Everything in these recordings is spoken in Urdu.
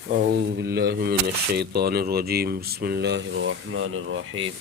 أعوذ بالله من الشيطان الرجيم. بسم الله الرحمن الرحيم.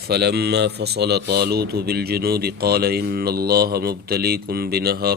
فلما فصل طالوت بالجنود قال إن الله مبتليكم بنهر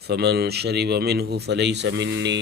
فمن شرب منه فليس مني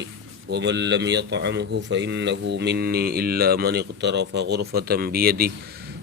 ومن لم يطعمه فإنه مني إلا من اغترف غرفة بيده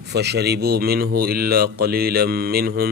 فشربوا منه إلا قليلا منهم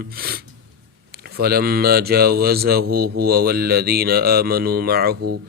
فلما جاوزه هو والذين آمنوا معه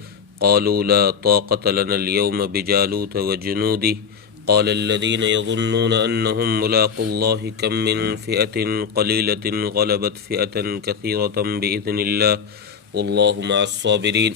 قالوا لا طاقة لنا اليوم بجالوت وجنوده قال الذين يظنون أنهم ملاقو الله كم من فئة قليلة غلبت فئة كثيرة بإذن الله والله مع الصابرين.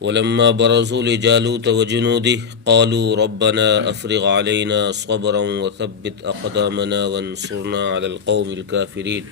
ولما برزوا لجالوت وجنوده قالوا ربنا أفرغ علينا صبرا وثبت أقدامنا وانصرنا على القوم الكافرين.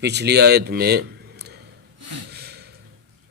پچھلی آیت میں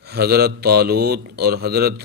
حضرت طالوت اور حضرت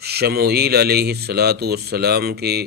شموئیل علیہ السلام کی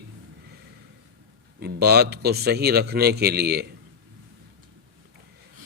بات کو صحیح رکھنے کے لیے،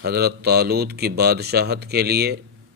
حضرت طالوت کی بادشاہت کے لیے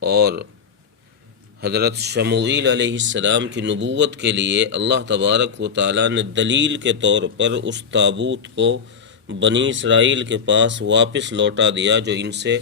اور حضرت شموئیل علیہ السلام کی نبوت کے لیے اللہ تبارک و تعالیٰ نے دلیل کے طور پر اس تابوت کو بنی اسرائیل کے پاس واپس لوٹا دیا جو ان سے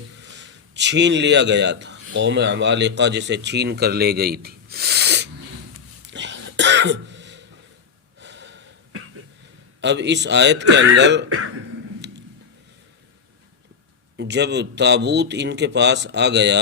چھین لیا گیا تھا، قوم عمالقہ جسے چھین کر لے گئی تھی۔ اب اس آیت کے اندر جب تابوت ان کے پاس آ گیا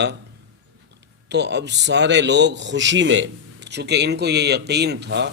تو اب سارے لوگ خوشی میں، چونکہ ان کو یہ یقین تھا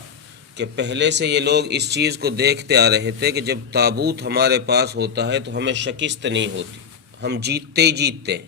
کہ پہلے سے یہ لوگ اس چیز کو دیکھتے آ رہے تھے کہ جب تابوت ہمارے پاس ہوتا ہے تو ہمیں شکست نہیں ہوتی، ہم جیتتے ہی جیتتے ہیں،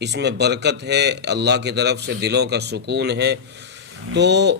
اس میں برکت ہے، اللہ کی طرف سے دلوں کا سکون ہے۔ تو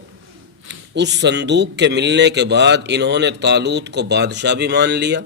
اس صندوق کے ملنے کے بعد انہوں نے طالوت کو بادشاہ بھی مان لیا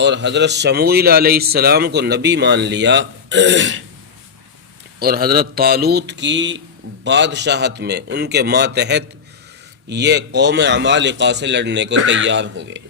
اور حضرت شموئیل علیہ السلام کو نبی مان لیا، اور حضرت طالوت کی بادشاہت میں ان کے ماتحت یہ قوم عمالقہ سے لڑنے کو تیار ہو گئے،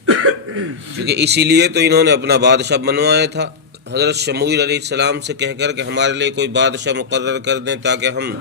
کیونکہ اسی لیے تو انہوں نے اپنا بادشاہ بنوایا تھا حضرت شموئیل علیہ السلام سے کہہ کر کہ ہمارے لیے کوئی بادشاہ مقرر کر دیں تاکہ ہم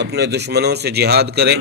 اپنے دشمنوں سے جہاد کریں۔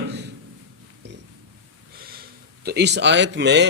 تو اس آیت میں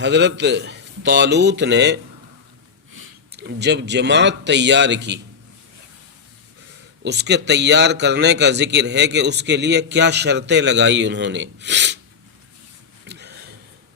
حضرت طالوت نے جب جماعت تیار کی، اس کے تیار کرنے کا ذکر ہے کہ اس کے لیے کیا شرطیں لگائی انہوں نے۔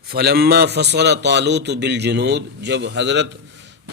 فلما فصل طالوت بالجنود، جب حضرت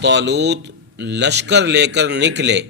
طالوت لشکر لے کر نکلے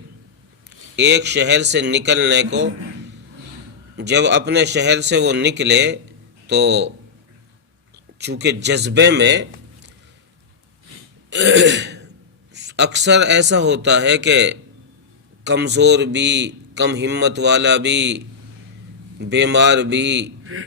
ایک شہر سے نکلنے کو، جب اپنے شہر سے وہ نکلے تو چونکہ جذبے میں اکثر ایسا ہوتا ہے کہ کمزور بھی، کم ہمت والا بھی، بیمار بھی،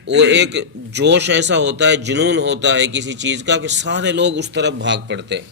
وہ ایک جوش ایسا ہوتا ہے، جنون ہوتا ہے کسی چیز کا کہ سارے لوگ اس طرف بھاگ پڑتے ہیں۔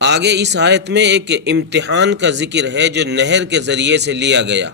آگے اس آیت میں ایک امتحان کا ذکر ہے جو نہر کے ذریعے سے لیا گیا۔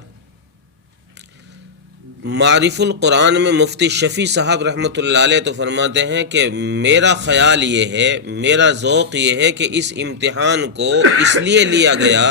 معرف القرآن میں مفتی شفیع صاحب رحمۃ اللہ علیہ تو فرماتے ہیں کہ میرا خیال یہ ہے، میرا ذوق یہ ہے کہ اس امتحان کو اس لیے لیا گیا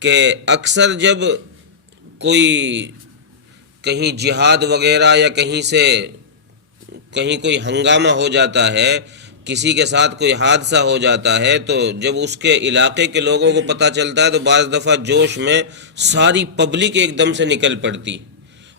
کہ اکثر جب کوئی کہیں جہاد وغیرہ یا کہیں کوئی ہنگامہ ہو جاتا ہے، کسی کے ساتھ کوئی حادثہ ہو جاتا ہے، تو جب اس کے علاقے کے لوگوں کو پتہ چلتا ہے تو بعض دفعہ جوش میں ساری پبلک ایک دم سے نکل پڑتی،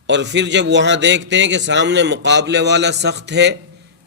اور پھر جب وہاں دیکھتے ہیں کہ سامنے مقابلے والا سخت ہے،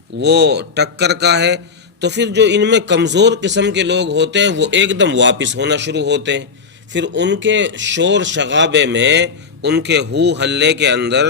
وہ ٹکر کا ہے، تو پھر جو ان میں کمزور قسم کے لوگ ہوتے ہیں وہ ایک دم واپس ہونا شروع ہوتے ہیں۔ پھر ان کے شور شغابے میں، ان کے ہو ہلے کے اندر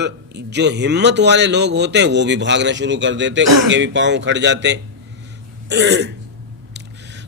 جو ہمت والے لوگ ہوتے ہیں وہ بھی بھاگنا شروع کر دیتے ہیں، ان کے بھی پاؤں کھڑ جاتے ہیں۔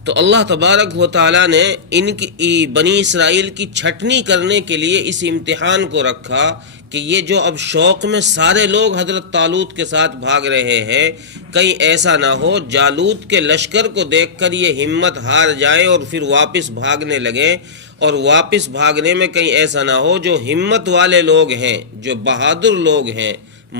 تو اللہ تبارک و تعالیٰ نے ان کی بنی اسرائیل کی چھٹنی کرنے کے لیے اس امتحان کو رکھا کہ یہ جو اب شوق میں سارے لوگ حضرت طالوت کے ساتھ بھاگ رہے ہیں، کہیں ایسا نہ ہو جالوت کے لشکر کو دیکھ کر یہ ہمت ہار جائیں اور پھر واپس بھاگنے لگیں، اور واپس بھاگنے میں کہیں ایسا نہ ہو جو ہمت والے لوگ ہیں، جو بہادر لوگ ہیں،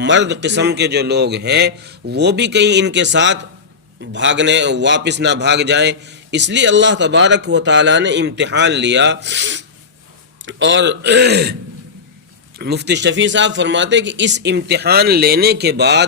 مرد قسم کے جو لوگ ہیں، وہ بھی کہیں ان کے ساتھ بھاگنے واپس نہ بھاگ جائیں. اس لیے اللہ تبارک و تعالیٰ نے امتحان لیا. اور مفتی شفیع صاحب فرماتے کہ اس امتحان لینے کے بعد،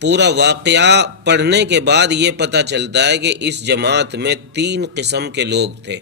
پورا واقعہ پڑھنے کے بعد یہ پتہ چلتا ہے کہ اس جماعت میں 3 قسم کے لوگ تھے.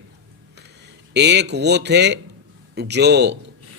ایک وہ تھے جو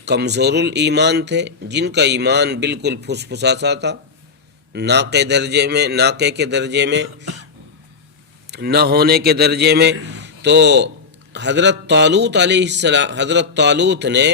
کمزور الایمان تھے، جن کا ایمان بالکل پھسپھسا تھا، ناقے کے درجے میں، نہ ہونے کے درجے میں. تو حضرت طالوت علیہ السلام، حضرت طالوت نے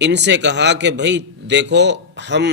ان سے کہا کہ بھائی دیکھو، ہم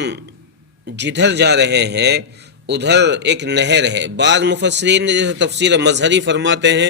جدھر جا رہے ہیں ادھر ایک نہر ہے. بعض مفسرین نے جیسے تفسیر مظہری فرماتے ہیں،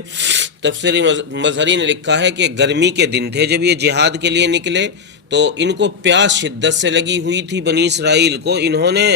تفسیر مظہری نے لکھا ہے کہ گرمی کے دن تھے جب یہ جہاد کے لیے نکلے، تو ان کو پیاس شدت سے لگی ہوئی تھی بنی اسرائیل کو. انہوں نے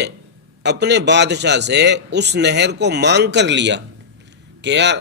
اپنے بادشاہ سے اس نہر کو مانگ کر لیا کہ یار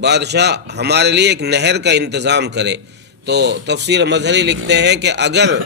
بادشاہ ہمارے لیے ایک نہر کا انتظام کرے. تو تفسیر مظہری لکھتے ہیں کہ اگر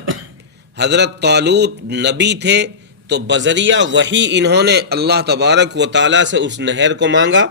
حضرت طالوت نبی تھے تو بذریعہ وحی انہوں نے اللہ تبارک و تعالیٰ سے اس نہر کو مانگا،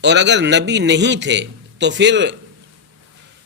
اور اگر نبی نہیں تھے تو پھر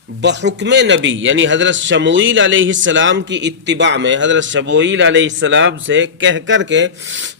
بحکم نبی یعنی حضرت شموئیل علیہ السلام کی اتباع میں حضرت شموئیل علیہ السلام سے کہہ کر کے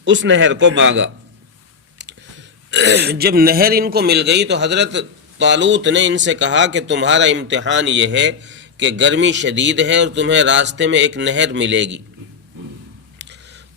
اس نہر کو مانگا. جب نہر ان کو مل گئی تو حضرت طالوت نے ان سے کہا کہ تمہارا امتحان یہ ہے کہ گرمی شدید ہے اور تمہیں راستے میں ایک نہر ملے گی،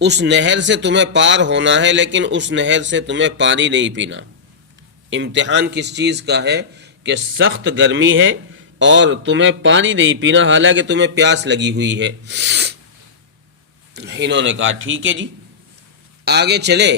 اس نہر سے تمہیں پار ہونا ہے، لیکن اس نہر سے تمہیں پانی نہیں پینا. امتحان کس چیز کا ہے کہ سخت گرمی ہے اور تمہیں پانی نہیں پینا، حالانکہ تمہیں پیاس لگی ہوئی ہے. انہوں نے کہا ٹھیک ہے جی. آگے چلے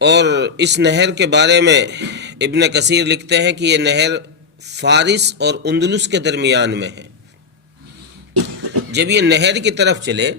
اور اس نہر کے بارے میں ابن کثیر لکھتے ہیں کہ یہ نہر فارس اور اندلس کے درمیان میں ہے. جب یہ نہر کی طرف چلے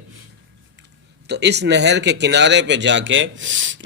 تو اس نہر کے کنارے پہ جا کے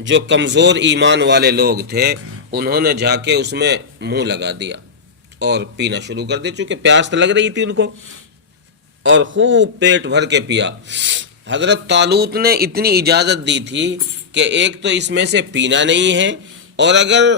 جو کمزور ایمان والے لوگ تھے انہوں نے جا کے اس میں منہ لگا دیا اور پینا شروع کر دی، چونکہ پیاس تو لگ رہی تھی ان کو، اور خوب پیٹ بھر کے پیا. حضرت طالوت نے اتنی اجازت دی تھی کہ ایک تو اس میں سے پینا نہیں ہے، اور اگر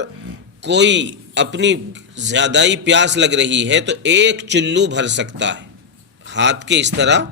کوئی اپنی زیادہ ہی پیاس لگ رہی ہے تو ایک چلو بھر سکتا ہے، ہاتھ کے اس طرح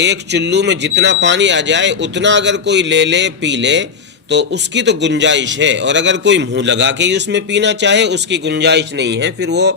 ایک چلو میں جتنا پانی آ جائے اتنا اگر کوئی لے لے پی لے تو اس کی تو گنجائش ہے، اور اگر کوئی منہ لگا کے ہی اس میں پینا چاہے اس کی گنجائش نہیں ہے. پھر وہ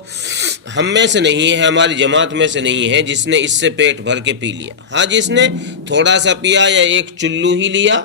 ہم میں سے نہیں ہے، ہماری جماعت میں سے نہیں ہے جس نے اس سے پیٹ بھر کے پی لیا. ہاں جس نے تھوڑا سا پیا یا ایک چلو ہی لیا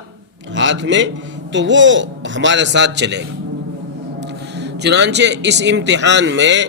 ہاتھ میں تو وہ ہمارے ساتھ چلے گا. چنانچہ اس امتحان میں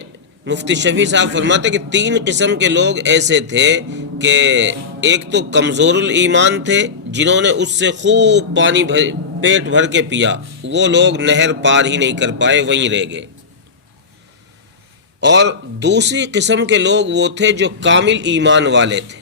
مفتی شفیع صاحب فرماتے کہ 3 قسم کے لوگ ایسے تھے کہ ایک تو کمزور الایمان تھے جنہوں نے اس سے خوب پانی پیٹ بھر کے پیا، وہ لوگ نہر پار ہی نہیں کر پائے، وہیں رہ گئے. اور دوسری قسم کے لوگ وہ تھے جو کامل ایمان والے تھے،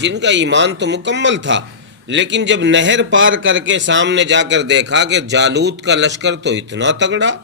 جن کا ایمان تو مکمل تھا، لیکن جب نہر پار کر کے سامنے جا کر دیکھا کہ جالوت کا لشکر تو اتنا تگڑا،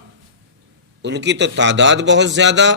ان کی تو تعداد بہت زیادہ،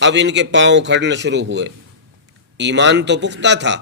اب ان کے پاؤں اکھڑنے شروع ہوئے. ایمان تو پختہ تھا،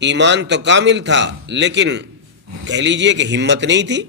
ایمان تو کامل تھا، لیکن کہہ لیجئے کہ ہمت نہیں تھی.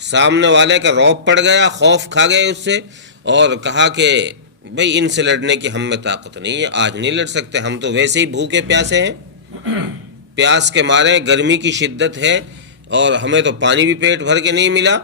سامنے والے کا رعب پڑ گیا، خوف کھا گئے اس سے، اور کہا کہ بھئی ان سے لڑنے کی ہم میں طاقت نہیں ہے، آج نہیں لڑ سکتے، ہم تو ویسے ہی بھوکے پیاسے ہیں، پیاس کے مارے، گرمی کی شدت ہے اور ہمیں تو پانی بھی پیٹ بھر کے نہیں ملا،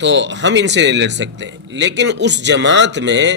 تو ہم ان سے نہیں لڑ سکتے. لیکن اس جماعت میں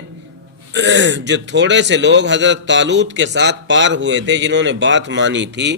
جو تھوڑے سے لوگ حضرت طالوت کے ساتھ پار ہوئے تھے، جنہوں نے بات مانی تھی،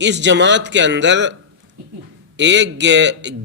اس جماعت کے اندر ایک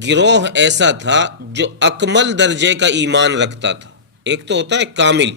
گروہ ایسا تھا جو اکمل درجے کا ایمان رکھتا تھا. ایک تو ہوتا ہے کامل،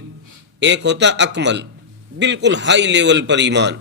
ایک ہوتا ہے اکمل، بالکل ہائی لیول پر ایمان،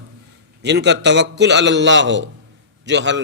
جن کا توکل علی اللہ ہو، جو ہر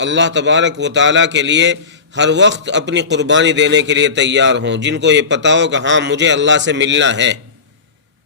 اللہ تبارک و تعالیٰ کے لیے ہر وقت اپنی قربانی دینے کے لیے تیار ہوں، جن کو یہ پتہ ہو کہ ہاں مجھے اللہ سے ملنا ہے،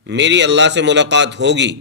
میری اللہ سے ملاقات ہوگی.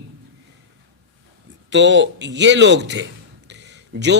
تو یہ لوگ تھے جو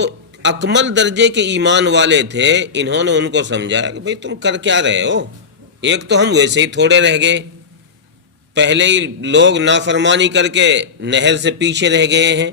اکمل درجے کے ایمان والے تھے. انہوں نے ان کو سمجھایا کہ بھئی تم کر کیا رہے ہو، ایک تو ہم ویسے ہی تھوڑے رہ گئے، پہلے ہی لوگ نافرمانی کر کے نہر سے پیچھے رہ گئے ہیں،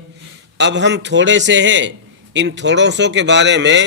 اب ہم تھوڑے سے ہیں، ان تھوڑوں سو کے بارے میں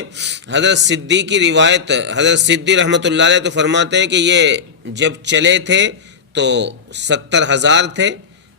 حضرت صدی کی روایت، حضرت صدی رحمۃ اللہ علیہ تو فرماتے ہیں کہ یہ جب چلے تھے تو 70,000 تھے،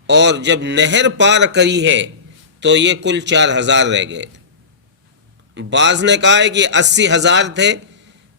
اور جب نہر پار کری ہے تو یہ کل 4,000 رہ گئے تھے۔ بعض نے کہا ہے کہ 80,000 تھے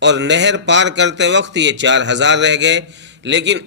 اور نہر پار کرتے وقت یہ 4,000 رہ گئے، لیکن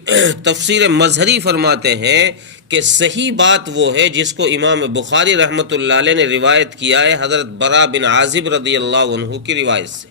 تفسیر مظہری فرماتے ہیں کہ صحیح بات وہ ہے جس کو امام بخاری رحمۃ اللہ علیہ نے روایت کیا ہے حضرت برا بن عازب رضی اللہ عنہ کی روایت سے۔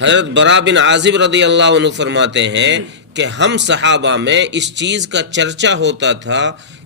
حضرت برا بن عازب رضی اللہ عنہ فرماتے ہیں کہ ہم صحابہ میں اس چیز کا چرچا ہوتا تھا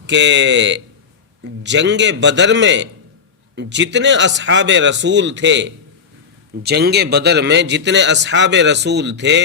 کہ جنگ بدر میں جتنے اصحاب رسول تھے، جنگ بدر میں جتنے اصحاب رسول تھے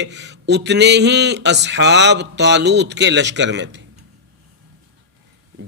اتنے ہی اصحاب طالوت کے لشکر میں تھے۔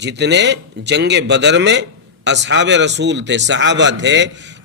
جتنے جنگ بدر میں اصحاب رسول تھے، صحابہ تھے،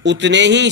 اتنے ہی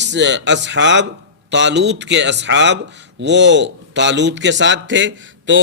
اصحاب طالوت کے اصحاب وہ طالوت کے ساتھ تھے۔ تو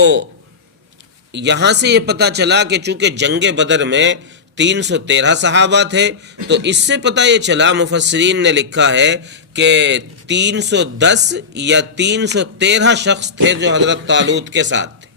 یہاں سے یہ پتہ چلا کہ چونکہ جنگ بدر میں 313 صحابہ تھے، تو اس سے پتہ یہ چلا، مفسرین نے لکھا ہے کہ 310 یا 313 شخص تھے جو حضرت طالوت کے ساتھ تھے۔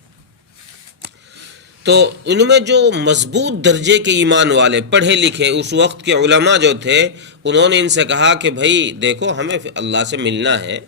تو ان میں جو مضبوط درجے کے ایمان والے پڑھے لکھے اس وقت کے علماء جو تھے، انہوں نے ان سے کہا کہ بھائی دیکھو، ہمیں اللہ سے ملنا ہے،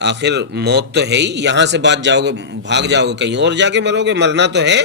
آخر موت تو ہے ہی، یہاں سے بھاگ جاؤ گے کہیں اور جا کے مرو گے، مرنا تو ہے،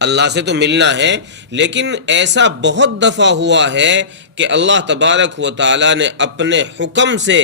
اللہ سے تو ملنا ہے۔ لیکن ایسا بہت دفعہ ہوا ہے کہ اللہ تبارک و تعالیٰ نے اپنے حکم سے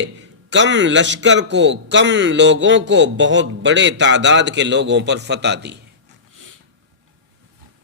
کم لشکر کو، کم لوگوں کو بہت بڑے تعداد کے لوگوں پر فتح دی۔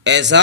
ایسا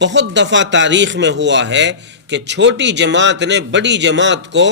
بہت دفعہ تاریخ میں ہوا ہے کہ چھوٹی جماعت نے بڑی جماعت کو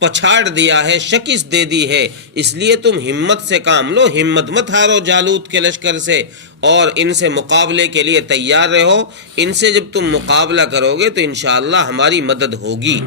پچھاڑ دیا ہے، شکست دے دی ہے۔ اس لیے تم ہمت سے کام لو، ہمت مت ہارو جالوت کے لشکر سے، اور ان سے مقابلے کے لیے تیار رہو۔ ان سے جب تم مقابلہ کرو گے تو انشاءاللہ ہماری مدد ہوگی۔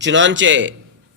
چنانچہ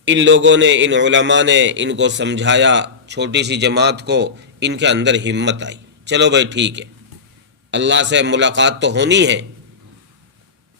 ان لوگوں نے، ان علماء نے ان کو سمجھایا، چھوٹی سی جماعت کو، ان کے اندر ہمت آئی، چلو بھائی ٹھیک ہے، اللہ سے ملاقات تو ہونی ہے،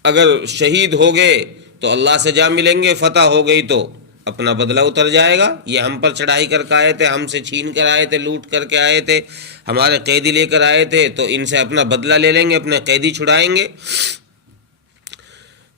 اگر شہید ہو گئے تو اللہ سے جا ملیں گے، فتح ہو گئی تو اپنا بدلہ اتر جائے گا۔ یہ ہم پر چڑھائی کر کے آئے تھے، ہم سے چھین کر آئے تھے، لوٹ کر کے آئے تھے، ہمارے قیدی لے کر آئے تھے، تو ان سے اپنا بدلہ لے لیں گے، اپنے قیدی چھڑائیں گے۔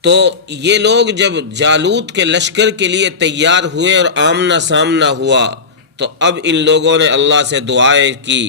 تو یہ لوگ جب جالوت کے لشکر کے لیے تیار ہوئے اور آمنا سامنا ہوا، تو اب ان لوگوں نے اللہ سے دعائیں کی،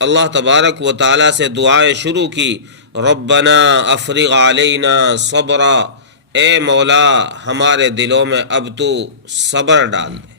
اللہ تبارک و تعالیٰ سے دعائیں شروع کی، ربنا افرغ علینا صبرا، اے مولا ہمارے دلوں میں اب تو صبر ڈال دے۔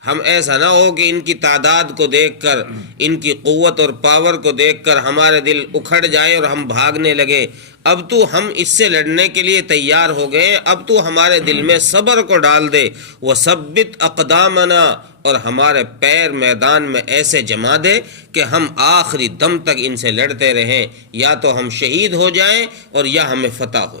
ہم ایسا نہ ہو کہ ان کی تعداد کو دیکھ کر، ان کی قوت اور پاور کو دیکھ کر ہمارے دل اکھڑ جائے اور ہم بھاگنے لگے۔ اب تو ہم اس سے لڑنے کے لیے تیار ہو گئے، اب تو ہمارے دل میں صبر کو ڈال دے، وثبت اقدامنا، اور ہمارے پیر میدان میں ایسے جما دے کہ ہم آخری دم تک ان سے لڑتے رہیں، یا تو ہم شہید ہو جائیں اور یا ہمیں فتح ہو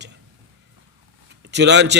جائے۔ چنانچہ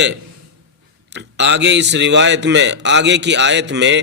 آگے اس روایت میں، آگے کی آیت میں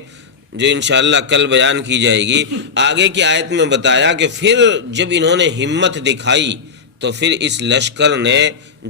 جو انشاءاللہ کل بیان کی جائے گی، آگے کی آیت میں بتایا کہ پھر جب انہوں نے ہمت دکھائی تو پھر اس لشکر نے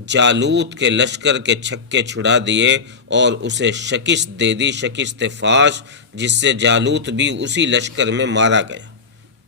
جالوت کے لشکر کے چھکے چھڑا دیے اور اسے شکست دے دی، شکست فاش، جس سے جالوت بھی اسی لشکر میں مارا گیا،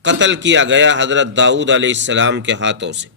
قتل کیا گیا حضرت داؤد علیہ السلام کے ہاتھوں سے۔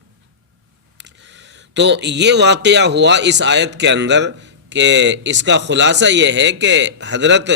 تو یہ واقعہ ہوا اس آیت کے اندر، کہ اس کا خلاصہ یہ ہے کہ حضرت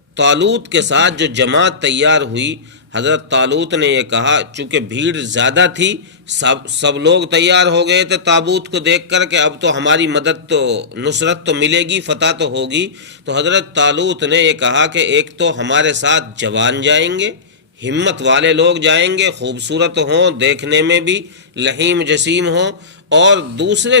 طالوت کے ساتھ جو جماعت تیار ہوئی، حضرت طالوت نے یہ کہا، چونکہ بھیڑ زیادہ تھی، سب لوگ تیار ہو گئے تھے تابوت کو دیکھ کر کہ اب تو ہماری مدد تو، نصرت تو ملے گی، فتح تو ہوگی۔ تو حضرت طالوت نے یہ کہا کہ ایک تو ہمارے ساتھ جوان جائیں گے، ہمت والے لوگ جائیں گے، خوبصورت ہوں، دیکھنے میں بھی لحیم جسیم ہوں، اور دوسرے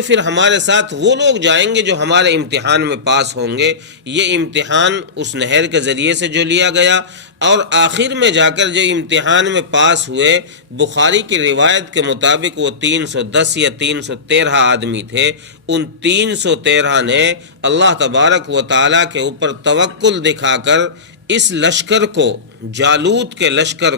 پھر ہمارے ساتھ وہ لوگ جائیں گے جو ہمارے امتحان میں پاس ہوں گے۔ یہ امتحان اس نہر کے ذریعے سے جو لیا گیا، اور آخر میں جا کر جو امتحان میں پاس ہوئے، بخاری کی روایت کے مطابق وہ 310 یا 313 آدمی تھے۔ ان 313 نے اللہ تبارک و تعالیٰ کے اوپر توکل دکھا کر اس لشکر کو، جالوت کے لشکر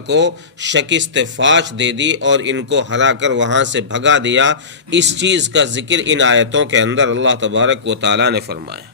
کو شکست فاش دے دی اور ان کو ہرا کر وہاں سے بھگا دیا۔ اس چیز کا ذکر ان آیتوں کے اندر اللہ تبارک و تعالیٰ نے فرمایا۔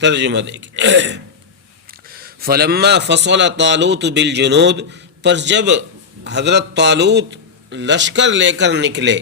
ترجمہ دیکھیں، فلما فصل طالوت بالجنود، پس جب حضرت طالوت لشکر لے کر نکلے،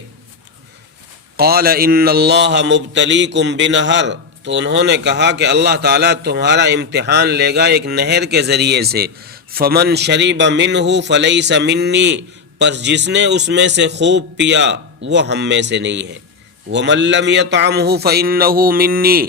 قال ان اللہ مبتلیکم بنہر، تو انہوں نے کہا کہ اللہ تعالیٰ تمہارا امتحان لے گا ایک نہر کے ذریعے سے، فمن شرب منہ فلیس منی، پس جس نے اس میں سے خوب پیا وہ ہم میں سے نہیں ہے، ومن لم یطعمہ فإنہ منی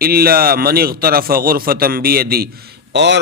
الا من اغترف غرفۃ بیدی، اور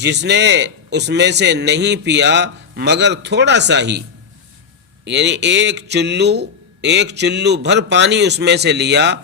جس نے اس میں سے نہیں پیا مگر تھوڑا سا ہی، یعنی ایک چلو بھر پانی اس میں سے لیا،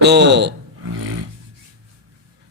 تو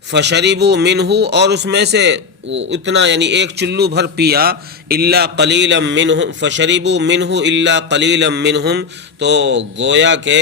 فشربوا منہ، اور اس میں سے اتنا یعنی ایک چلو بھر پیا، الا قلیلا منہم، فشربوا منہ الا قلیلا منہم، تو گویا کہ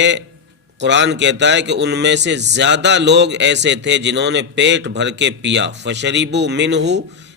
قرآن کہتا ہے کہ ان میں سے زیادہ لوگ ایسے تھے جنہوں نے پیٹ بھر کے پیا، فشربوا منہ،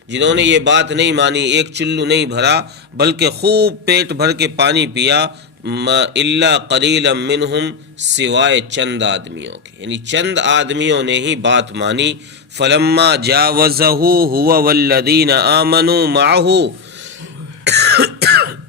جنہوں نے یہ بات نہیں مانی، ایک چلو نہیں بھرا بلکہ خوب پیٹ بھر کے پانی پیا، الا قلیلا منہم، سوائے چند آدمیوں کے، یعنی چند آدمیوں نے ہی بات مانی، فلما جاوزہ ہوا والذین آمنوا معہ،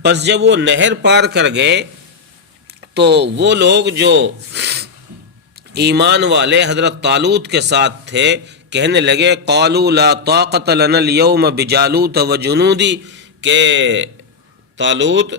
پس جب وہ نہر پار کر گئے تو وہ لوگ جو ایمان والے حضرت طالوت کے ساتھ تھے کہنے لگے، قالوا لا طاقت لنا اليوم بجالوت وجنودی، کہ طالوت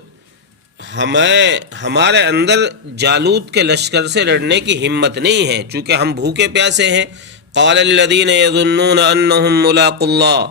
ہمارے اندر جالوت کے لشکر سے لڑنے کی ہمت نہیں ہے چونکہ ہم بھوکے پیاسے ہیں۔ قال الذین یظنون انہم ملاقو اللہ،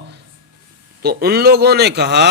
تو ان لوگوں نے کہا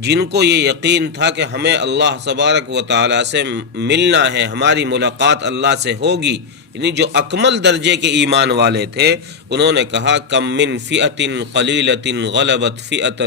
جن کو یہ یقین تھا کہ ہمیں اللہ تبارک و تعالیٰ سے ملنا ہے، ہماری ملاقات اللہ سے ہوگی، یعنی جو اکمل درجے کے ایمان والے تھے، انہوں نے کہا کم من فئۃ قلیلۃ غلبت فئۃ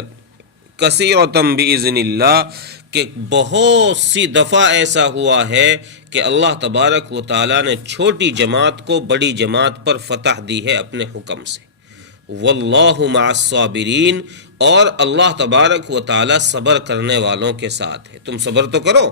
کثیرۃ باذن اللہ، کہ بہت سی دفعہ ایسا ہوا ہے کہ اللہ تبارک و تعالیٰ نے چھوٹی جماعت کو بڑی جماعت پر فتح دی ہے اپنے حکم سے، واللہ مع الصابرین، اور اللہ تبارک و تعالیٰ صبر کرنے والوں کے ساتھ ہے، تم صبر تو کرو۔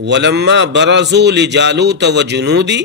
ولما برزوا لجالوت وجنودی،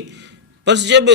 پس جب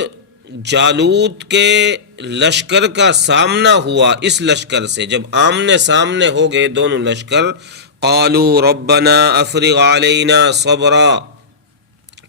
جالوت کے لشکر کا سامنا ہوا اس لشکر سے، جب آمنے سامنے ہو گئے دونوں لشکر، قالوا ربنا افرغ علینا صبرا،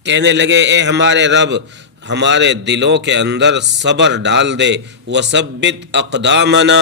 کہنے لگے اے ہمارے رب ہمارے دلوں کے اندر صبر ڈال دے، وثبت اقدامنا،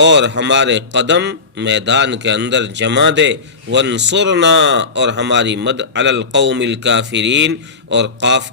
اور ہمارے قدم میدان کے اندر جما دے، وانصرنا، اور ہماری مدد علی القوم الکافرین، اور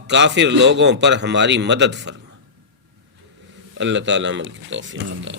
کافر لوگوں پر ہماری مدد فرما۔ اللہ تعالیٰ عمل کی توفیق عطا فرمائے۔